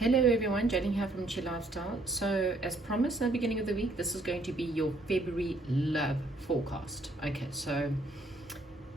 Hello everyone, Jane here from Chill Lifestyle. So as promised in the beginning of the week, this is going to be your February love forecast. Okay, so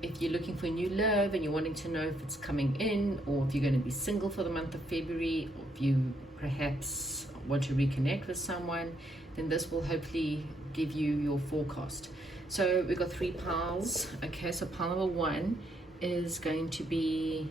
if you're looking for new love and you're wanting to know if it's coming in, or if you're going to be single for the month of February, or if you perhaps want to reconnect with someone, then this will hopefully give you your forecast. So we've got three piles. Okay, so pile number one is going to be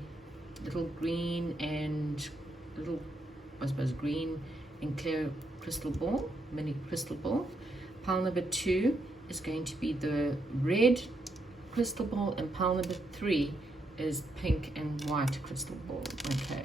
little green and little, I suppose, green and clear crystal ball, mini crystal ball. Pile number two is going to be the red crystal ball, and pile number three is pink and white crystal ball. Okay,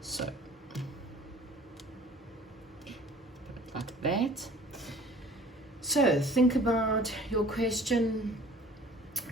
so put it like that. So think about your question.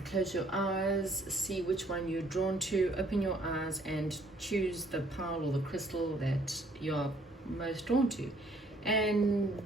Close your eyes, see which one you're drawn to, open your eyes and choose the pile or the crystal that you're most drawn to. And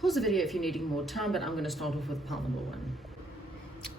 pause the video if you're needing more time, but I'm going to start off with pile number one.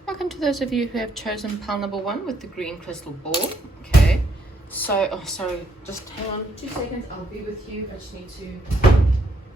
Welcome to those of you who have chosen pile number one with the green crystal ball. Okay, so, sorry, just hang on 2 seconds, I'll be with you. I just need to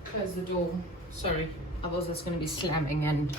close the door. Sorry, otherwise it's going to be slamming and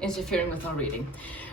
interfering with our reading.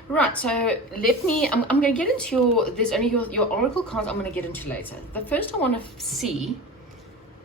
Right, so I'm going to get into there's only your oracle cards I'm going to get into later. The first I want to see,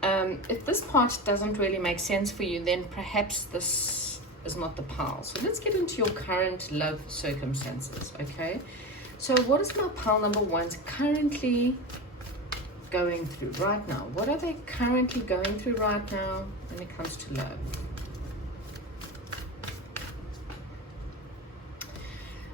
if this part doesn't really make sense for you, then perhaps this is not the pile. So let's get into your current love circumstances, okay? So what is my pile number ones currently going through right now? What are they currently going through right now when it comes to love?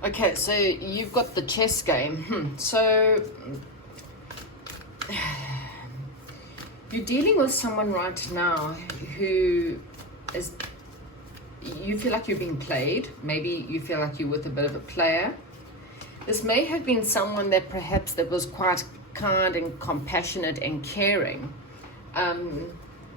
Okay, so you've got the chess game. So you're dealing with someone right now who is, you feel like you're being played. Maybe you feel like you're with a bit of a player. This may have been someone that perhaps that was quite kind and compassionate and caring.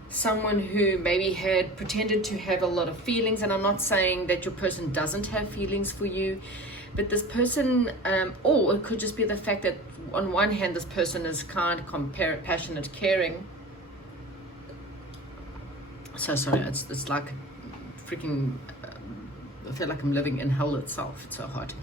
Someone who maybe had pretended to have a lot of feelings, and I'm not saying that your person doesn't have feelings for you, but this person, or it could just be the fact that on one hand this person is kind, compassionate, caring. So sorry, it's like freaking, I feel like I'm living in hell itself, it's so hot.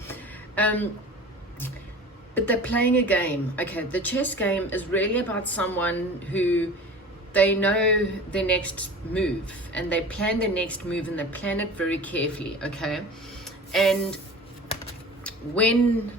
But they're playing a game. Okay, the chess game is really about someone who they know their next move, and they plan their next move, and they plan it very carefully, okay? And when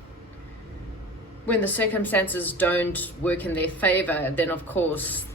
the circumstances don't work in their favor, then of course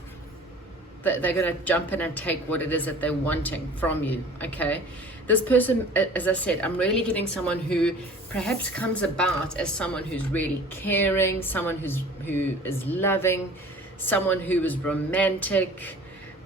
they're going to jump in and take what it is that they're wanting from you, okay? This person, as I said, I'm really getting someone who perhaps comes about as someone who's really caring, someone who is loving, someone who is romantic,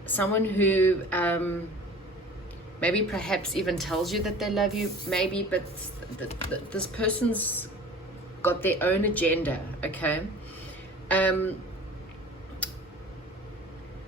someone who maybe perhaps even tells you that they love you, maybe, but this person's got their own agenda, okay?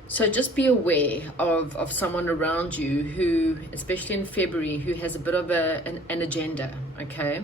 So just be aware of someone around you who, especially in February, who has a bit of an agenda, okay?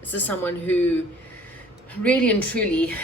This is someone who really and truly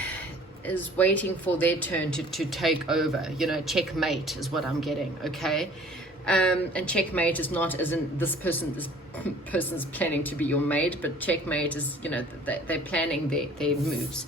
is waiting for their turn to take over. You know, checkmate is what I'm getting, okay? And checkmate is not as in this person's planning to be your mate, but checkmate is, you know, they're planning their moves.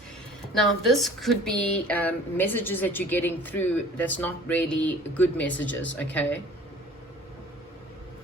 Now, this could be messages that you're getting through that's not really good messages, okay?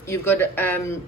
You've got a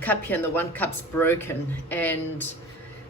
cup here, and the one cup's broken, and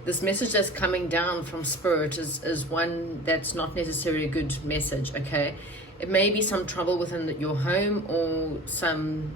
this message that's coming down from Spirit is one that's not necessarily a good message, okay? It may be some trouble within your home, or some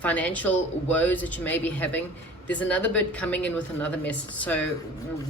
financial woes that you may be having. There's another bird coming in with another message. So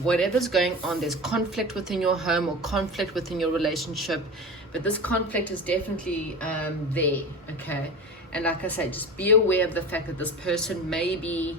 whatever's going on, there's conflict within your home or conflict within your relationship, but this conflict is definitely there, okay? And like I say, just be aware of the fact that this person may be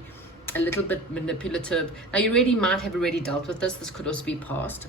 a little bit manipulative. Now, you really might have already dealt with this. This could also be past,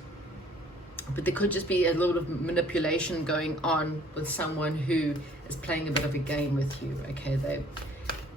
but there could just be a little bit of manipulation going on with someone who is playing a bit of a game with you, okay? They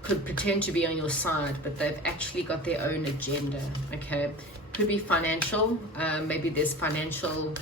could pretend to be on your side, but they've actually got their own agenda, okay? Could be financial. Maybe there's financial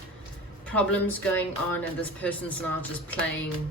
problems going on, and this person's now just playing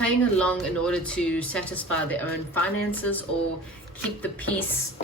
along in order to satisfy their own finances or keep the peace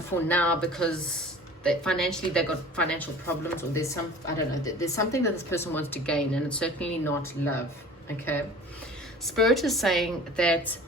for now, because financially they got financial problems, or there's there's something that this person wants to gain, and it's certainly not love. Okay, Spirit is saying that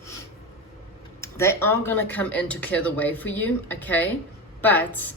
they are going to come in to clear the way for you. Okay, but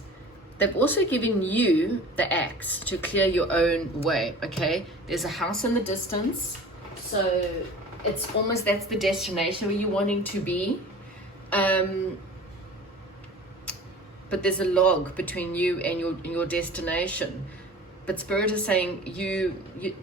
they've also given you the axe to clear your own way. Okay, there's a house in the distance, so it's almost, that's the destination where you're wanting to be. But there's a log between you and your destination. But Spirit is saying you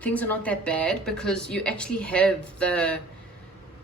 things are not that bad, because you actually have the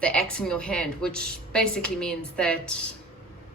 axe in your hand, which basically means that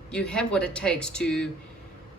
you have what it takes to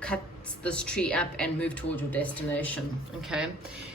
cut this tree up and move towards your destination. Okay,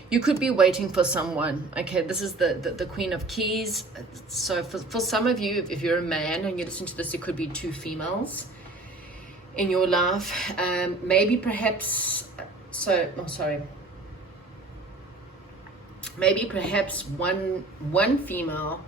you could be waiting for someone. Okay, this is the Queen of Keys. So for some of you, if you're a man and you listen to this, it could be 2 females in your life. Maybe perhaps one female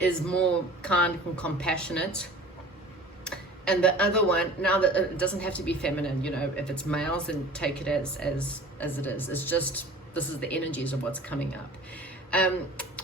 is more kind and compassionate, and the other one, now that it doesn't have to be feminine, you know, if it's males, then take it as it is. It's just, this is the energies of what's coming up.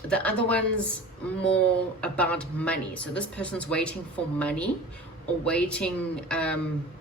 The other one's more about money. So this person's waiting for money, or waiting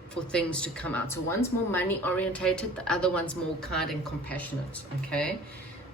for things to come out. So one's more money orientated, the other one's more kind and compassionate. Okay,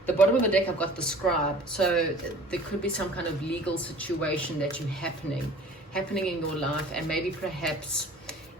the bottom of the deck I've got the Scribe. So there could be some kind of legal situation that you're happening in your life, and maybe perhaps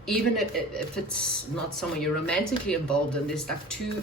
even if it's not someone you're romantically involved in, there's like 2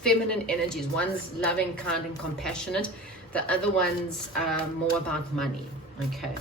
feminine energies. One's loving, kind and compassionate, the other one's more about money. Okay,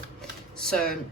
so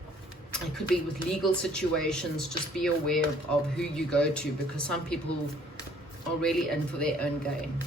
it could be with legal situations. Just be aware of who you go to, because some people are really in for their own gain.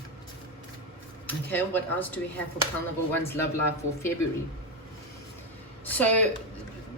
Okay, what else do we have for pile number 1's love life for February? So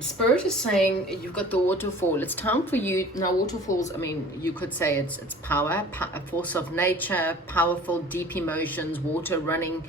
Spirit is saying you've got the waterfall. It's time for you now. Waterfalls, I mean, you could say it's power, a force of nature, powerful, deep emotions, water running.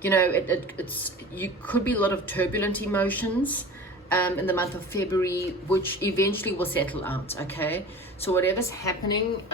You know, it's you could be a lot of turbulent emotions in the month of February, which eventually will settle out. Okay, so whatever's happening,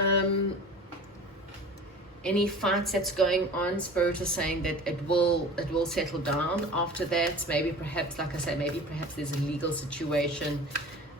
any fights that's going on, Spirit is saying that it will settle down after that. Maybe perhaps, like I say, maybe perhaps there's a legal situation.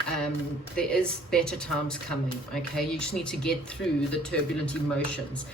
There is better times coming. Okay, you just need to get through the turbulent emotions.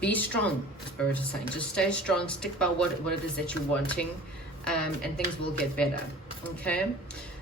Be strong, Spirit is saying. Just stay strong, stick by what it is that you're wanting, and things will get better. Okay,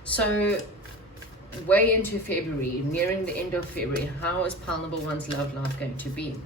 so way into February, nearing the end of February, how is pile number 1's love life going to be?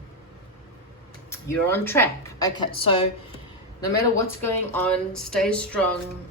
You're on track. Okay, so no matter what's going on, stay strong.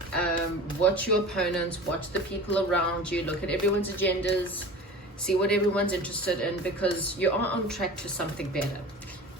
Watch your opponents, watch the people around you, look at everyone's agendas, see what everyone's interested in, because you are on track to something better.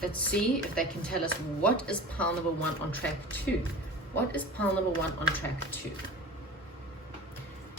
Let's see if they can tell us, what is pile number 1 on track to? What is pile number 1 on track to?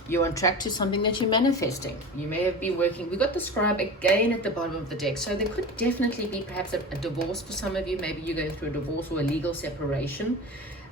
You're on track to something that you're manifesting. You may have been working. We got the Scribe again at the bottom of the deck. So there could definitely be perhaps a divorce for some of you. Maybe you're going through a divorce or a legal separation.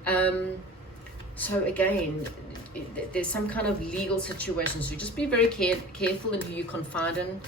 So again, there's some kind of legal situation. So just be very careful in who you confide in.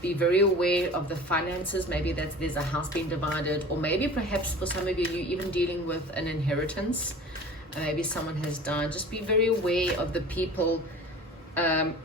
Be very aware of the finances. Maybe there's a house being divided, or maybe perhaps for some of you, you're even dealing with an inheritance. Maybe someone has died. Just be very aware of the people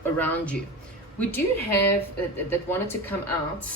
around you. We do have that wanted to come out.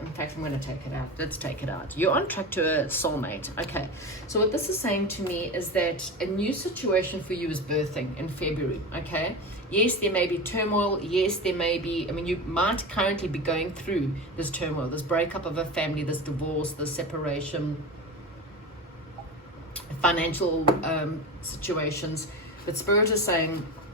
In fact, I'm going to take it out. Let's take it out. You're on track to a soulmate. Okay, so what this is saying to me is that a new situation for you is birthing in February. Okay, yes, there may be turmoil. Yes, there may be, I mean, you might currently be going through this turmoil, this breakup of a family, this divorce, this separation, financial situations. But Spirit is saying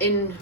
in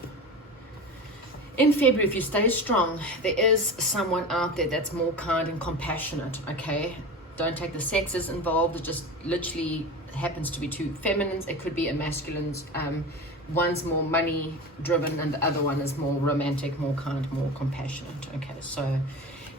February, if you stay strong, there is someone out there that's more kind and compassionate. Okay, don't take the sexes involved. It just literally happens to be 2 feminines. It could be a masculine's. One's more money driven and the other one is more romantic, more kind, more compassionate. Okay, so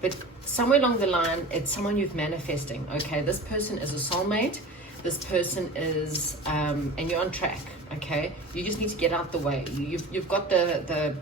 but somewhere along the line, it's someone you're manifesting. Okay, this person is a soulmate. This person is, and you're on track. Okay, you just need to get out the way. You've got the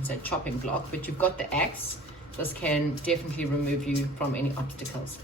it's a chopping block, but you've got the axe. This can definitely remove you from any obstacles.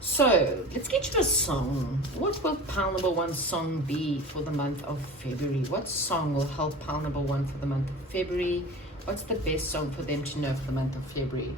So let's get you a song. What will pile number one song be for the month of February? What song will help pile number one for the month of February? What's the best song for them to know for the month of February?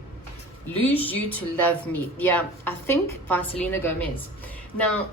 Lose You to Love Me. Yeah, I think by Selena Gomez. Now,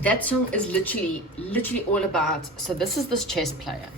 that song is literally all about, so this is this chess player.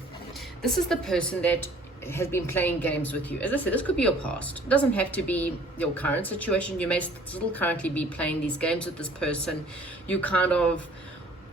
This is the person that has been playing games with you. As I said, this could be your past. It doesn't have to be your current situation. You may still currently be playing these games with this person. You kind of,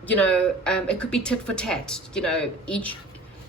it could be tit for tat.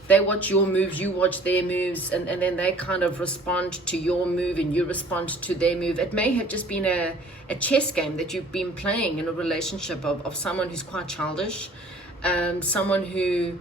They watch your moves, you watch their moves, and then they kind of respond to your move and you respond to their move. It may have just been a chess game that you've been playing in a relationship of someone who's quite childish, someone who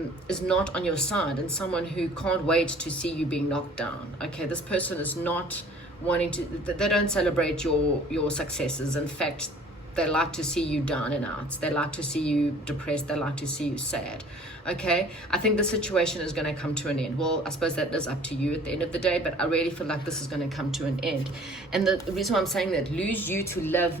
is not on your side, and someone who can't wait to see you being knocked down. Okay, this person is not wanting to, they don't celebrate your successes. In fact, they like to see you down and out. They like to see you depressed. They like to see you sad. Okay, I think the situation is going to come to an end. Well, I suppose that is up to you at the end of the day, but I really feel like this is going to come to an end. And the reason why I'm saying that, Lose You to Love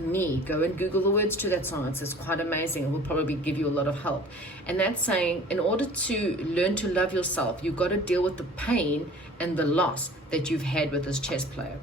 Me, go and Google the words to that song. It's quite amazing. It will probably give you a lot of help. And that's saying, in order to learn to love yourself, you've got to deal with the pain and the loss that you've had with this chess player.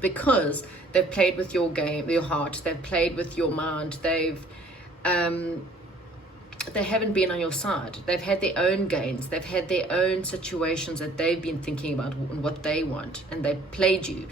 Because they've played with your game, your heart, they've played with your mind, they haven't been on your side. They've had their own gains, they've had their own situations that they've been thinking about and what they want, and they've played you.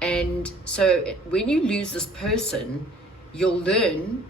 And so when you lose this person, you'll learn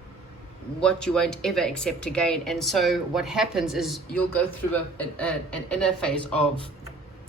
what you won't ever accept again. And so what happens is you'll go through an inner phase of,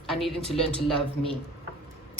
I needing to learn to love me.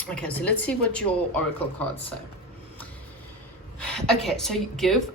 Okay, so let's see what your oracle cards say. Okay, so you give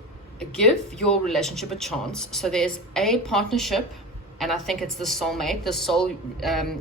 your relationship a chance. So there's a partnership, and I think it's the soulmate, the soul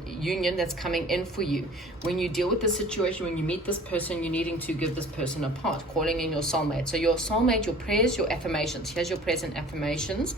union that's coming in for you. When you deal with the situation, when you meet this person, you're needing to give this person a part, calling in your soulmate. So your soulmate, your prayers, your affirmations. Here's your present affirmations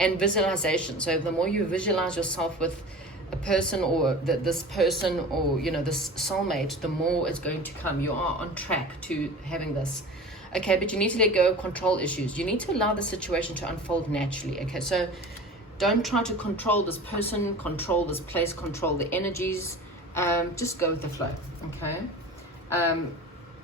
and visualization. So the more you visualize yourself with a person or this person or this soulmate, the more it's going to come. You are on track to having this. Okay, but you need to let go of control issues. You need to allow the situation to unfold naturally. Okay, so don't try to control this person, control this place, control the energies. Just go with the flow. Okay, and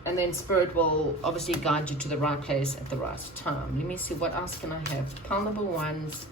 then spirit will obviously guide you to the right place at the right time. Let me see, what else can I have? Pile number ones.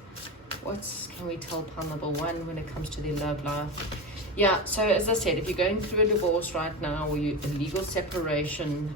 What can we tell pile number one when it comes to their love life? Yeah, so as I said, if you're going through a divorce right now, or a legal separation,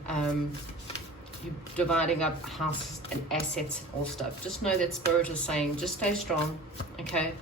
you're dividing up house and assets and all stuff, just know that spirit is saying, just stay strong, okay?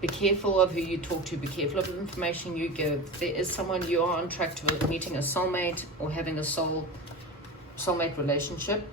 Be careful of who you talk to. Be careful of the information you give. There is someone you are on track to meeting, a soulmate or having a soulmate relationship.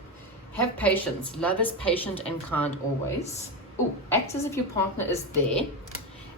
Have patience. Love is patient and kind always. Oh, act as if your partner is there.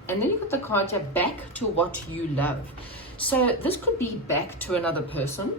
And then you've got the card here, back to what you love. So this could be back to another person.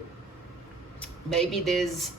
Maybe there's,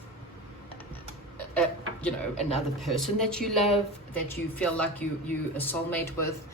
another person that you love, that you feel like you a soulmate with.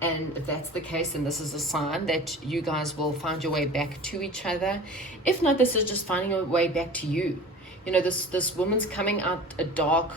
And if that's the case, then this is a sign that you guys will find your way back to each other. If not, this is just finding your way back to you. This woman's coming out a dark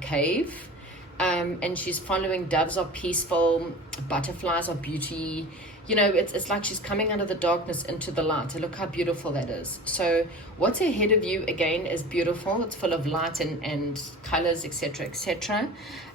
cave. And she's following doves are peaceful, butterflies are beauty. It's like she's coming out of the darkness into the light. And look how beautiful that is. So what's ahead of you, again, is beautiful. It's full of light and colors, etc., etc.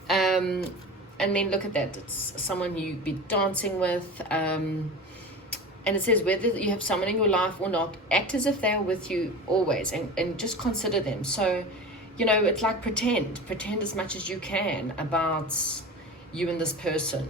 And then look at that. It's someone you'd be dancing with. And it says, whether you have someone in your life or not, act as if they're with you always, and just consider them. So it's like pretend as much as you can about you and this person.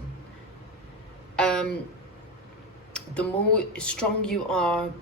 The more strong you are,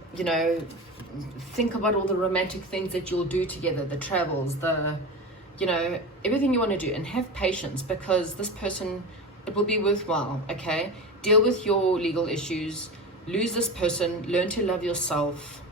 think about all the romantic things that you'll do together, the travels, everything you want to do, and have patience, because this person, it will be worthwhile. Okay, deal with your legal issues, lose this person, learn to love yourself,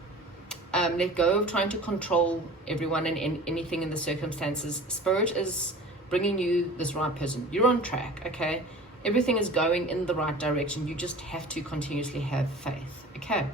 let go of trying to control everyone and anything in the circumstances. Spirit is bringing you this right person. You're on track, okay? Everything is going in the right direction. You just have to continuously have faith, okay?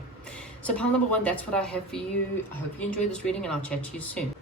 So pile number 1, that's what I have for you. I hope you enjoyed this reading, and I'll chat to you soon.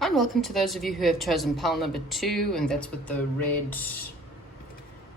And welcome to those of you who have chosen pile number 2, and that's with the red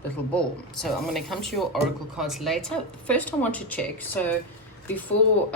little ball. So I'm going to come to your oracle cards later. First, I want to check. So before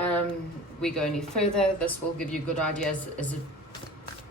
we go any further, this will give you good ideas as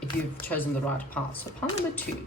if you've chosen the right pile. So pile number 2,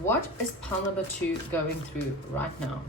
what is pile number 2 going through right now?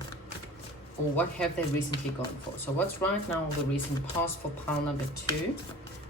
Or what have they recently gone for? So what's right now or the recent past for pile number 2?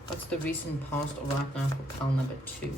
What's the recent past or right now for pile number 2?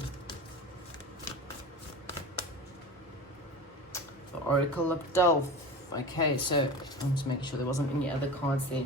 The Oracle of Delph. Okay, so I'm just making sure there wasn't any other cards there.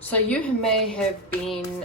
So you may have been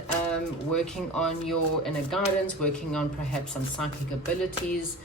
working on your inner guidance, working on perhaps some psychic abilities,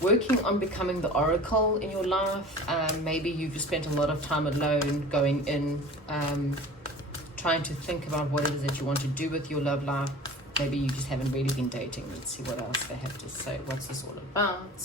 working on becoming the oracle in your life. Maybe you've spent a lot of time alone going in, trying to think about what it is that you want to do with your love life. Maybe you just haven't really been dating. Let's see what else they have to say. What's this all about?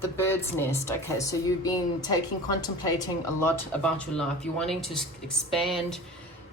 The bird's nest. Okay, so you've been contemplating a lot about your life. You're wanting to expand.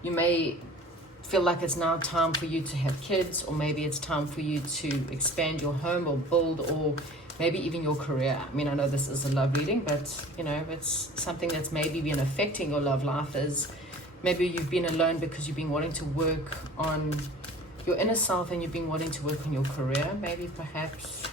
You may feel like it's now time for you to have kids, or maybe it's time for you to expand your home or build, or maybe even your career. I mean, I know this is a love reading, but you know, it's something that's maybe been affecting your love life. Is maybe you've been alone because you've been wanting to work on your inner self, and you've been wanting to work on your career. Maybe perhaps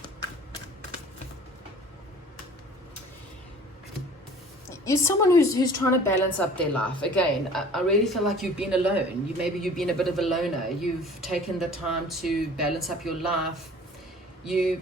you're someone who's trying to balance up their life. Again, I really feel like you've been alone. Maybe you've been a bit of a loner. You've taken the time to balance up your life.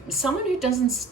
Someone who doesn't,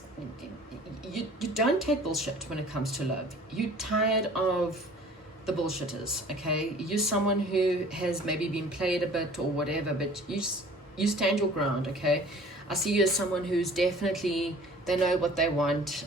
you don't take bullshit when it comes to love. You're tired of the bullshitters, okay? You're someone who has maybe been played a bit or whatever, but you stand your ground, okay? I see you as someone who's definitely, they know what they want,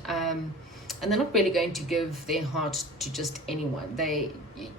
and they're not really going to give their heart to just anyone.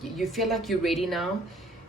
You feel like you're ready now.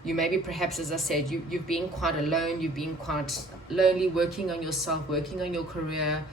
You maybe perhaps, as I said, you've been quite alone, you've been quite lonely, working on yourself, working on your career,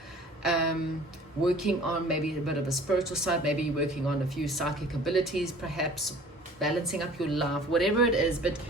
working on maybe a bit of a spiritual side, maybe you're working on a few psychic abilities, perhaps balancing up your life, whatever it is. But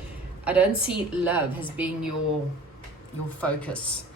I don't see love as being your focus,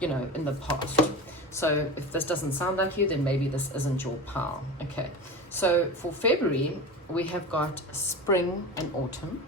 in the past. So if this doesn't sound like you, then maybe this isn't your pile. Okay, so for February, we have got spring and autumn.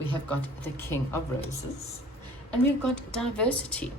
We have got the King of Roses, and we've got diversity.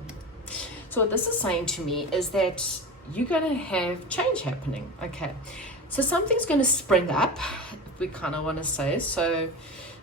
So what this is saying to me is that you're going to have change happening. Okay, so something's going to spring up, we kind of want to say. So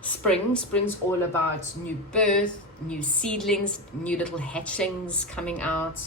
spring's all about new birth, new seedlings, new little hatchlings coming out.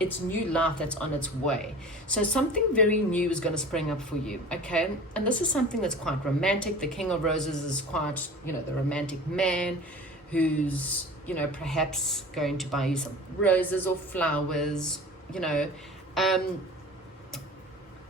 It's new life that's on its way. So something very new is going to spring up for you, okay? And this is something that's quite romantic. The King of Roses is quite, the romantic man who's, perhaps going to buy you some roses or flowers,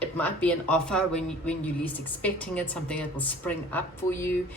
It might be an offer when you're least expecting it, something that will spring up for you.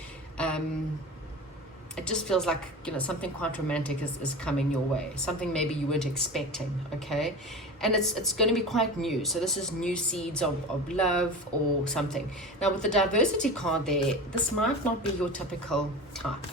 It just feels like, something quite romantic is coming your way. Something maybe you weren't expecting, okay? And it's going to be quite new. So this is new seeds of love or something. Now with the diversity card there, this might not be your typical type.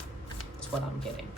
That's what I'm getting.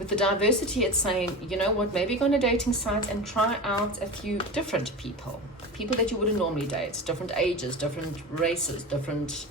With the diversity, it's saying, you know what, maybe go on a dating site and try out a few different people that you wouldn't normally date, different ages, different races, different,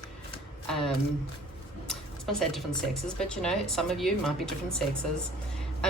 I was going to say different sexes, but some of you might be different sexes,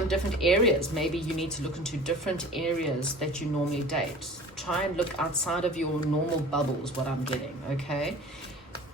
different areas. Maybe you need to look into different areas that you normally date. Try and look outside of your normal bubbles, what I'm getting, okay?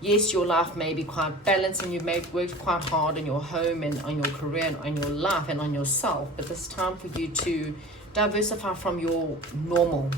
Yes, your life may be quite balanced and you may have worked quite hard in your home and on your career and on your life and on yourself, but it's time for you to diversify from your normal,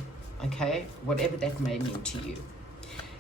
okay? Whatever that may mean to you.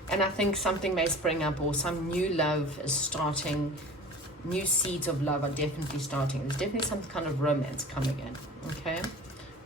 And I think something may spring up, or some new love is starting. New seeds of love are definitely starting. There's definitely some kind of romance coming in, okay?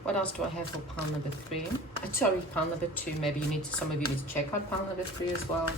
What else do I have for pile number 3? Sorry, pile number 2. Maybe some of you need to check out pile number 3 as well.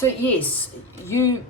So yes, you're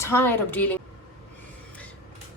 tired of dealing.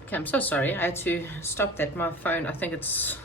Okay, I'm so sorry. I had to stop that. My phone, I think it's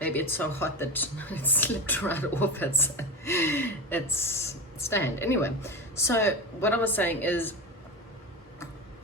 maybe it's so hot that it slipped right off its stand. Anyway, so what I was saying is,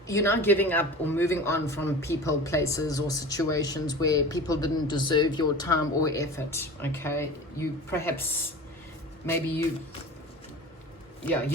you're not giving up or moving on from people, places, or situations where people didn't deserve your time or effort. Okay, you perhaps, maybe you're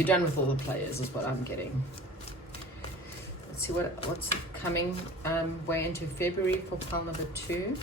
done with all the players, is what I'm getting. Let's see what's coming way into February for pile number 2.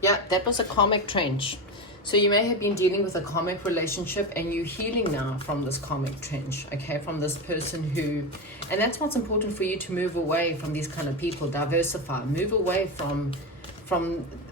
Yeah, that was a karmic trench. So you may have been dealing with a karmic relationship, and you're healing now from this karmic trench, okay, from this person who, and that's what's important for you, to move away from these kind of people, diversify, move away from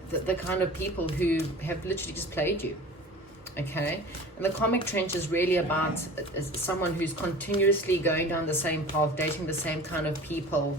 the kind of people who have literally just played you, okay. And the karmic trench is really about someone who's continuously going down the same path, dating the same kind of people,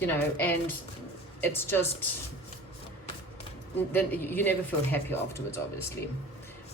you know, and it's just, then you never feel happy afterwards, obviously.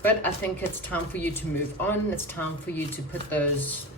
But I think it's time for you to move on. It's time for you to put this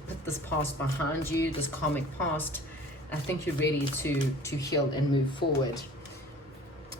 past behind you, this karmic past. I think you're ready to heal and move forward.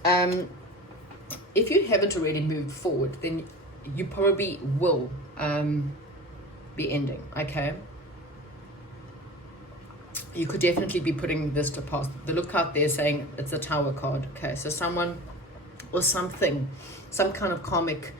If you haven't already moved forward, then you probably will be ending, okay? You could definitely be putting this to past. The lookout there saying it's a Tower card, okay? So someone or something, some kind of karmic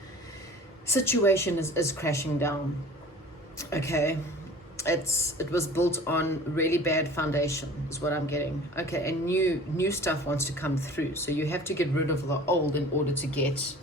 situation is crashing down, okay? It was built on really bad foundation, is what I'm getting, okay? And new stuff wants to come through, so you have to get rid of the old in order to get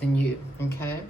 the new, okay?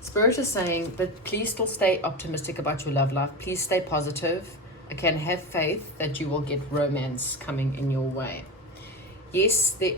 Spirit is saying, but please still stay optimistic about your love life. Please stay positive, okay, and have faith that you will get romance coming in your way. Yes, there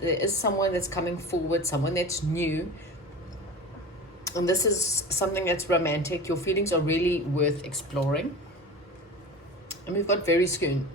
is someone that's coming forward, someone that's new, and this is something that's romantic. Your feelings are really worth exploring. And we've got very soon,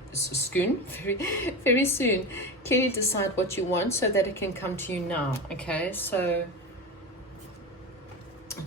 very soon. Clearly decide what you want so that it can come to you now, okay? So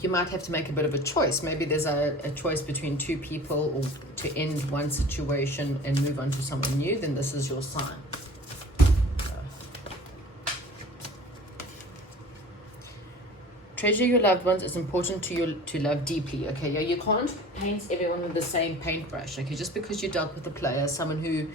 you might have to make a bit of a choice. Maybe there's a choice between two people, or to end one situation and move on to someone new, then this is your sign. Treasure your loved ones. Is important to you to love deeply, okay? Yeah, you can't paint everyone with the same paintbrush, okay? Just because you dealt with a player, someone who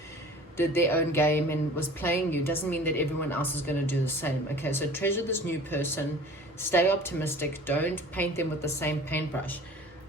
did their own game and was playing you, doesn't mean that everyone else is going to do the same, okay? So treasure this new person. Stay optimistic. Don't paint them with the same paintbrush.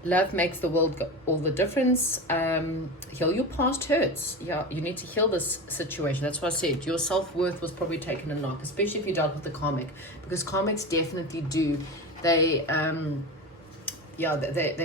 Love makes the world all the difference. Heal your past hurts. Yeah, you need to heal this situation. That's what I said. Your self-worth was probably taken a knock, especially if you dealt with the karmic, because karmics definitely do. They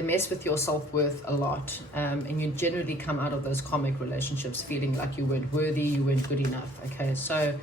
mess with your self-worth a lot, and you generally come out of those karmic relationships feeling like you weren't worthy, you weren't good enough, okay? So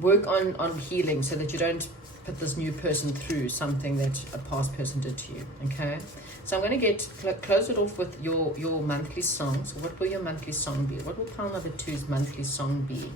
work on healing so that you don't put this new person through something that a past person did to you, okay? So I'm going to close it off with your monthly songs. What will your monthly song be? What will pile number 2's monthly song be?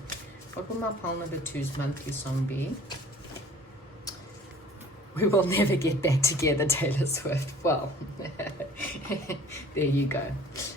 What will my pile number 2's monthly song be? We will never get back together, Taylor Swift. Well, there you go.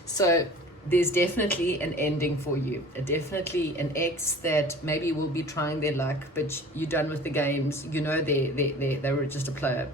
So there's definitely an ending for you. Definitely an ex that maybe will be trying their luck, but you're done with the games. You know they were just a player.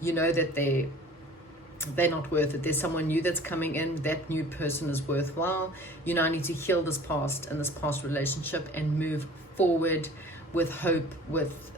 You know that they're not worth it. There's someone new that's coming in. That new person is worthwhile. You now need to heal this past and this past relationship and move forward with hope, with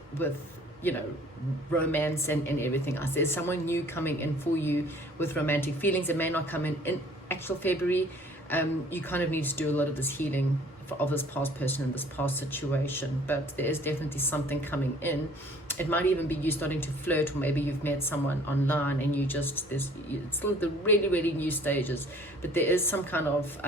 you know, romance and everything else. There's someone new coming in for you with romantic feelings. It may not come in actual February. You kind of need to do a lot of this healing of this past person and this past situation, but there is definitely something coming in. It might even be you starting to flirt, or maybe you've met someone online and it's still the really, really new stages, but there is some kind of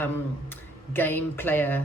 game player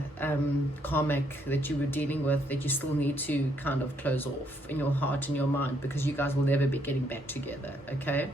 karmic that you were dealing with that you still need to kind of close off in your heart and your mind, because you guys will never be getting back together, okay?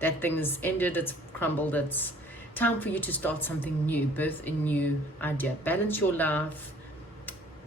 That thing is ended, it's crumbled, it's time for you to start something new, birth a new idea, balance your life,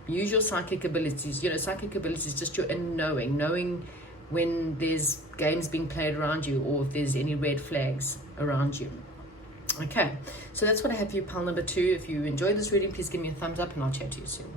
use your psychic abilities. You know, psychic abilities is just your inner knowing when there's games being played around you, or if there's any red flags around you. Okay, so that's what I have for you, pile number 2. If you enjoyed this reading, please give me a thumbs up, and I'll chat to you soon.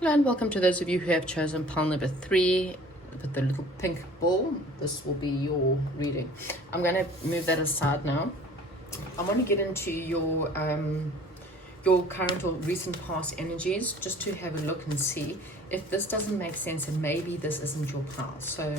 Hello, and welcome to those of you who have chosen pile number 3 with the little pink ball. This will be your reading. I'm going to move that aside now. I want to get into your current or recent past energies, just to have a look and see if this doesn't make sense, and maybe this isn't your pile. So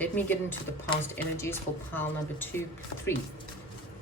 let me get into the past energies for pile number 2, 3.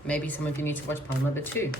Maybe some of you need to watch pile number 2.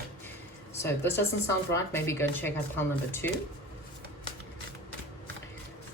So if this doesn't sound right, maybe go and check out pile number 2,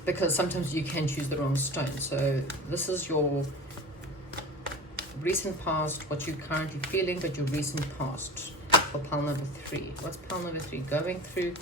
because sometimes you can choose the wrong stone. So this is your recent past, what you're currently feeling, but your recent past for pile number 3. What's pile number 3 going through?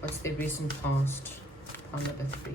What's their recent past? Pile number 3.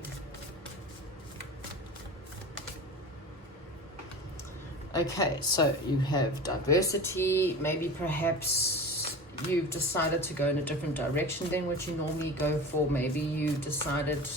Okay, so you have diversity. Maybe perhaps you've decided to go in a different direction than what you normally go for. Maybe you decided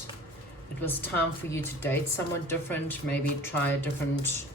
it was time for you to date someone different. Maybe try a different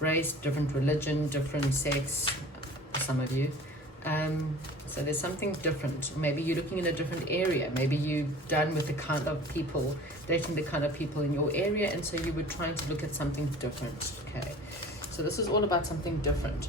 race, different religion, different sex, some of you. So there's something different. Maybe you're looking in a different area. Maybe you're done with the kind of people, dating the kind of people in your area, and so you were trying to look at something different. Okay, so this is all about something different.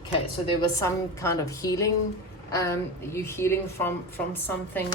Okay, so there was some kind of healing. You healing from something.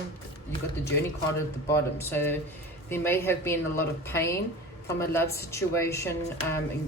You got the journey card at the bottom. So there may have been a lot of pain from a love situation.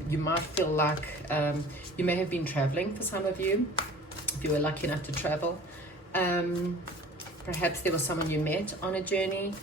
You might feel like you may have been traveling for some of you, if you were lucky enough to travel. Perhaps there was someone you met on a journey,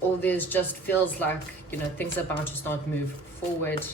or there's just feels like, you know, things are about to start move forward,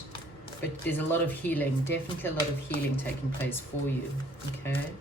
but there's a lot of healing, definitely a lot of healing taking place for you. Okay,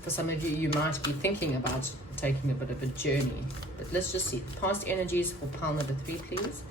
for some of you, you might be thinking about taking a bit of a journey, but let's just see past energies for pile number 3, please.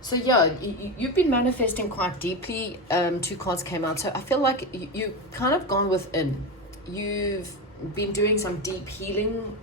So yeah, you've been manifesting quite deeply. 2 cards came out, so I feel like you've kind of gone within. You've been doing some deep healing,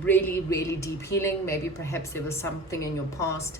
really deep healing. Maybe perhaps there was something in your past.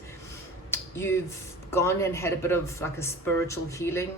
You've gone and had a bit of like a spiritual healing,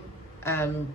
and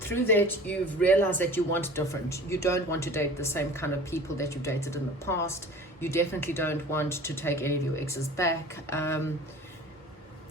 through that you've realized that you want different. You don't want to date the same kind of people that you've dated in the past. You definitely don't want to take any of your exes back,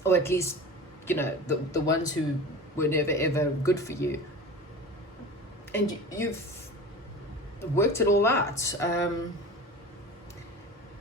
or at least, you know, the ones who were never ever good for you. And you've worked it all out,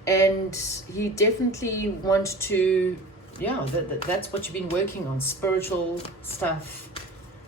and you definitely want to, yeah, that's what you've been working on, spiritual stuff,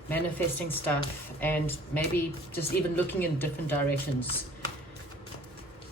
manifesting stuff, and maybe just even looking in different directions.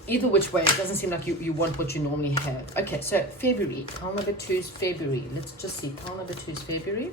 Either which way, it doesn't seem like you want what you normally have. Okay, so February, pile number 2 is February. Let's just see, pile number 2 is February.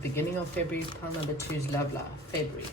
Beginning of February, pile number 2 is Love Life, February.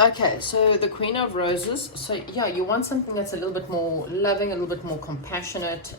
Okay, so the Queen of Roses. So yeah, you want something that's a little bit more loving, a little bit more compassionate,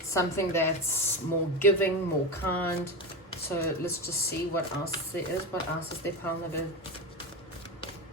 something that's more giving, more kind. So let's just see what else there is. What else is there? Pile number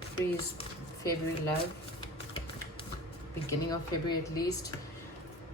3 is February, love. Beginning of February at least.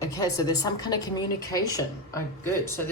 Okay, so there's some kind of communication. Oh, good. So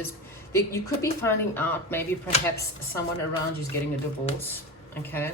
you could be finding out, maybe perhaps someone around you is getting a divorce. Okay,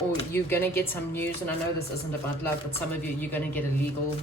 or you're going to get some news, and I know this isn't about love, but some of you're going to get a legal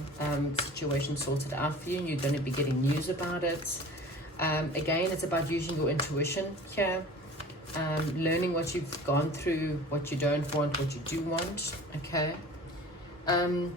situation sorted out for you, and you're going to be getting news about it. Again, it's about using your intuition here, learning what you've gone through, what you don't want, what you do want. Okay, and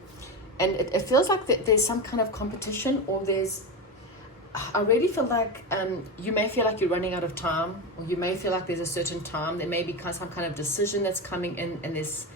it feels like there's some kind of competition, or I really feel like you may feel like you're running out of time, or you may feel like there's a certain time. There may be some kind of decision that's coming in, and this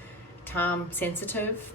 time sensitive.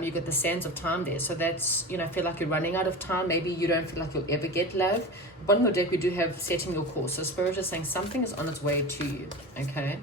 You got the sands of time there, so that's, you know, feel like you're running out of time. Maybe you don't feel like you'll ever get love. Bottom of the deck, we do have setting your course. So Spirit is saying something is on its way to you. Okay,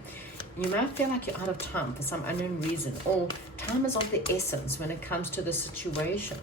you might feel like you're out of time for some unknown reason, or time is of the essence when it comes to the situation.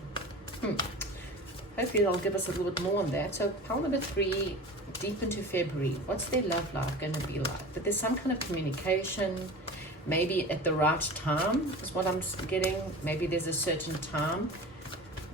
Hopefully they'll give us a little bit more on that. So pile number 3, deep into February, what's their love life going to be like? But there's some kind of communication. maybe at the right time is what I'm getting. Maybe there's a certain time.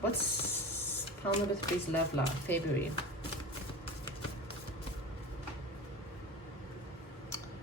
What's pile number 3's love life? February.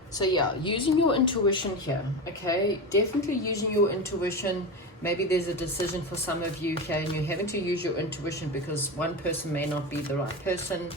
So yeah, using your intuition here, okay? Definitely using your intuition. Maybe there's a decision for some of you here and you're having to use your intuition because one person may not be the right person.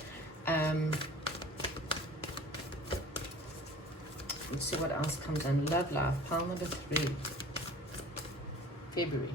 Let's see what else comes in. Love life, pile number 3, February.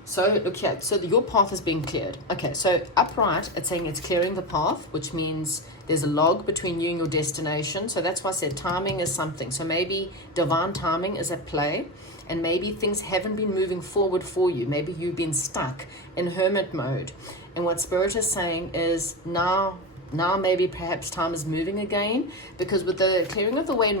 So look here, so your path is being cleared. Okay, so upright, it's saying it's clearing the path, which means there's a log between you and your destination. So that's why I said timing is something. So maybe divine timing is at play, and maybe things haven't been moving forward for you. Maybe you've been stuck in hermit mode. And what Spirit is saying is now maybe perhaps time is moving again, because with the clearing of the way in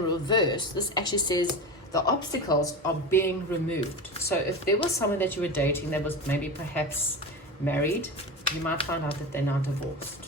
reverse, this actually says the obstacles are being removed. So if there was someone that you were dating that was maybe perhaps married, you might find out that they're now divorced,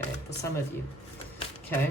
okay, for some of you, okay?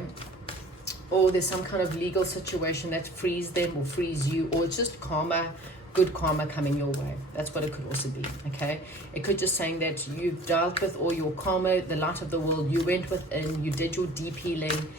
Or there's some kind of legal situation that frees them or frees you, or it's just karma, good karma coming your way. That's what it could also be, okay? It could just saying that you've dealt with all your karma, the light of the world, you went within, you did your deep healing,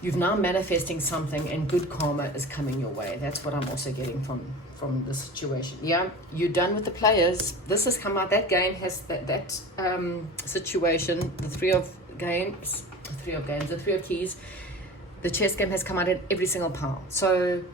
you've now manifesting something and good karma is coming your way. That's what I'm also getting from the situation. Yeah, you're done with the players. This has come out. That game has that situation, the three of keys. The chess game has come out in every single pile. So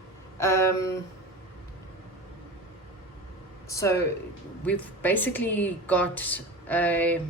so we've basically got a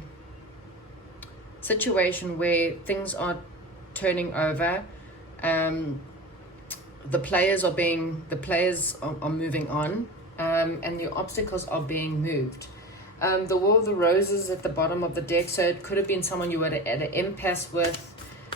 situation where things are turning over. The players are moving on, and the obstacles are being moved. The War of the Roses at the bottom of the deck, so it could have been someone you were at an impasse with,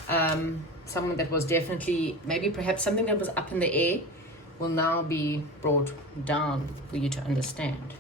someone that was definitely, maybe perhaps something that was up in the air will now be brought down for you to understand.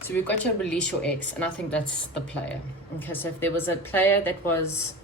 So we've got you to release your ex, and I think that's the player. Okay, so if there was a player that was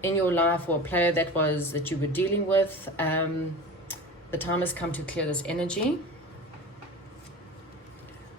in your life, or a player that you were dealing with, the time has come to clear this energy.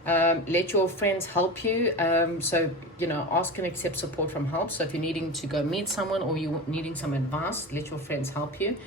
Let your friends help you. So, ask and accept support from help. So if you're needing to go meet someone or you're needing some advice, let your friends help you.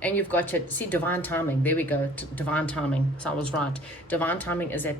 And you've got your, see, divine timing. There we go, divine timing. So I was right. Divine timing is at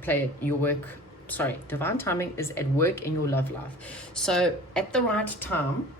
play at your work. Sorry, divine timing is at work in your love life. So at the right time,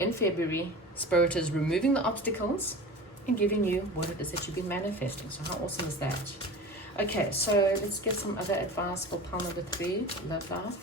in February, Spirit is removing the obstacles and giving you what it is that you've been manifesting. So how awesome is that? Okay, so let's get some other advice for pile number 3, love life.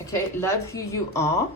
Okay, love who you are.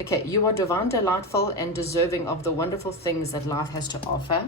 Okay, you are divine, delightful, and deserving of the wonderful things that life has to offer.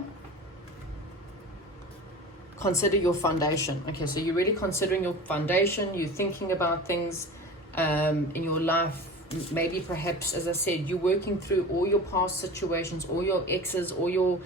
Consider your foundation. Okay, so you're really considering your foundation. You're thinking about things in your life. Maybe perhaps, as I said, you're working through all your past situations, all your exes, all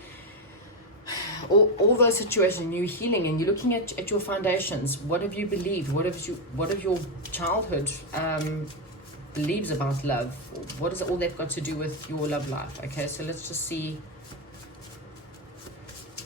those situations. You're healing and you're looking at your foundations. What have you believed? What have your childhood believes about love? What has all that got to do with your love life? Okay, so let's just see.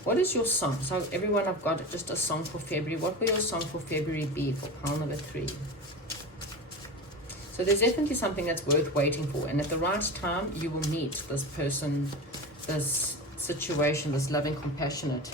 What is your song? So everyone, I've got just a song for February. What will your song for February be for pile number 3? So there's definitely something that's worth waiting for. And at the right time, you will meet this person, this situation, this loving, compassionate.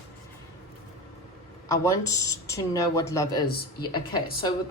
I want to know what love is. Yeah, okay, so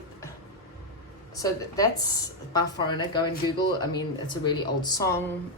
that's by Foreigner. Go and Google. I mean, it's a really old song.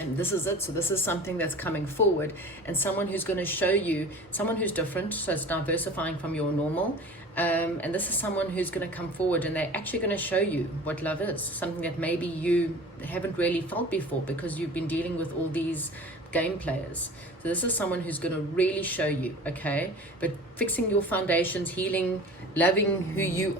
And this is it. So this is something that's coming forward, and someone who's going to show you, someone who's different. So it's diversifying from your normal. And this is someone who's going to come forward, and they're actually going to show you what love is, something that maybe you haven't really felt before because you've been dealing with all these game players. So this is someone who's going to really show you, okay? But fixing your foundations, healing, loving who you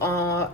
are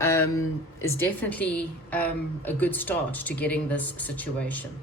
is definitely a good start to getting this situation.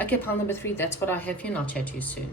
Okay, pile number 3, that's what I have here, and I'll chat to you soon.